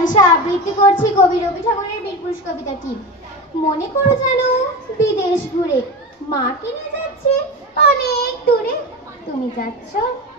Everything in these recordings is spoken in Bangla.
আবৃত্তি করছি কবি রবি ঠাকুরের বীরপুরুষ কবিতাটি। মনে করো যেন বিদেশ ঘুরে মাকে নিয়ে যাচ্ছে অনেক দূরে। তুমি যাচ্ছ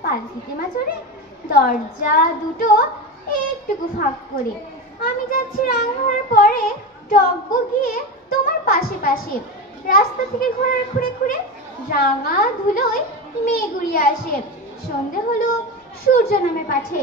পালকিতে মাঝরে, দরজা দুটো একটুকু ফাঁক করে। আমি যাচ্ছি রান্নাঘরের পরে, টকবো গিয়ে তোমার পাশে পাশে। রাস্তা থেকে ঘোড়ার খুঁড়ে খুঁড়ে রাঙা ধুলোয় মেয়ে গুড়িয়ে আসে। সন্ধে হলো, সূর্য নামে পাঠে,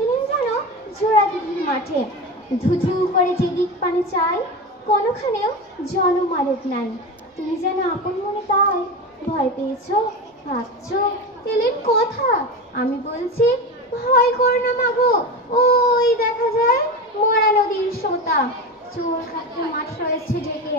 এলেন যেন জোড়া দিঘির মাঠে। ধুধু করে যেদিক পানে চাই, কোনোখানেও জনমানব নাই। তুমি যেন আপন মনে তাই ভয় পেয়েছো, ভাবছো এলেন কথা। আমি বলছি ভয় করো না মাগো, ওই দেখা যায় মরা নদীর সোতা। চোর কাঠে মাঠ রয়েছে ঢেকে,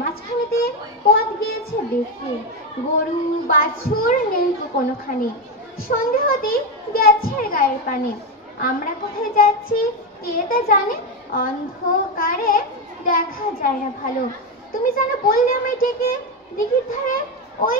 মাঝখানেতে পথ গিয়েছে বেঁকে। গরু বাছুর নেই তো কোনোখানে, সন্ধে হতে গেছে গায়ের পানে। আমরা কোথায় যাচ্ছি কে তা জানে, অন্ধকারে দেখা যায় না ভালো। তুমি যেন বললে আমায় ডেকে, দিঘির ধারে ওই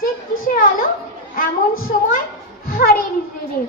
যে কিসের আলো। এমন সময় হাড়ে রে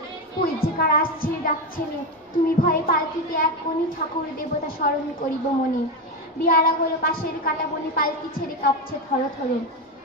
ওই যে কার আসছে ডাকছে রে। তুমি ভয়ে পালকিতে এক কোণে ঠাকুর দেবতা স্মরণ করিব মনে। বিয়ারা হলো পাশের কাটা বনে, পালকি ছেড়ে কাঁপছে থর থর।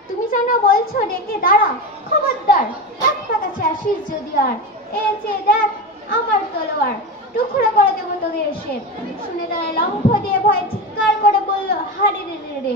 তুমি যেন বলছো ডেকে দাঁড়া, খবরদার এক পা কাছে আসিস যদি আর। এ যে দেখ আমার তলোয়ার, টুকরো করে দেবো তোদের এসে। শুনে তারা লম্ফ দিয়ে ভয় চিৎকার করে বললো হারে রে রে রে।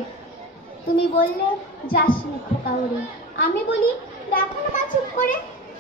তুমি বললে যাসনি খোকা ওরে। আমি বলি দেখো না মা চুপ করে।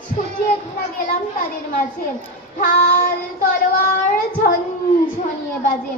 ছুটিয়ে ঘোরা গেলাম তাদের মাঝে, ঢাল তলোয়ার ঝনঝনিয়ে বাজে।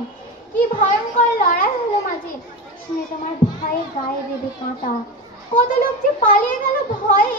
কি ভয়ঙ্কর লড়াই হলো মাঝে, শুনে তোমার ভয়ে গায়ে দেবে কাঁটা। কত লোক যে পালিয়ে গেল ভয়ে,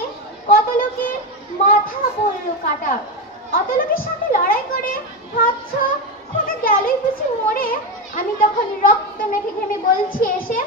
কত লোকের মাথা পড়লো কাটা। অত লোকের সাথে লড়াই করে ভাবছো খোকা গেলই বুঝি মরে। আমি তখন রক্ত মেখে ঘেমে বলছি এসে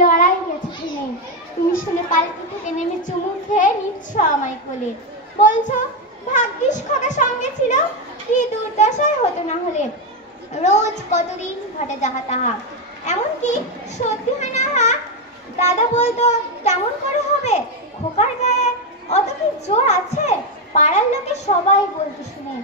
লড়াই গেছে থেমে। তুমি শুনে পালকি থেকে নেমে চুমু খেয়ে নিচ্ছ আমায় কোলে। বলছো ভাগ্যিস খোকা সঙ্গে ছিল, কি দুর্দশায় হতো না হলে। রোজ কতদিন ঘটে যাহা তাহা, এমনকি সত্যি হয় না হা। দাদা বলতো কেমন করে হবে, খোকার গায়ে অত কি জোর আছে। পাড়ার লোকে সবাই বলতে শুনে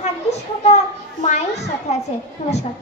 ভাগ্যিস খোকা মায়ের সাথে আছে। নমস্কার।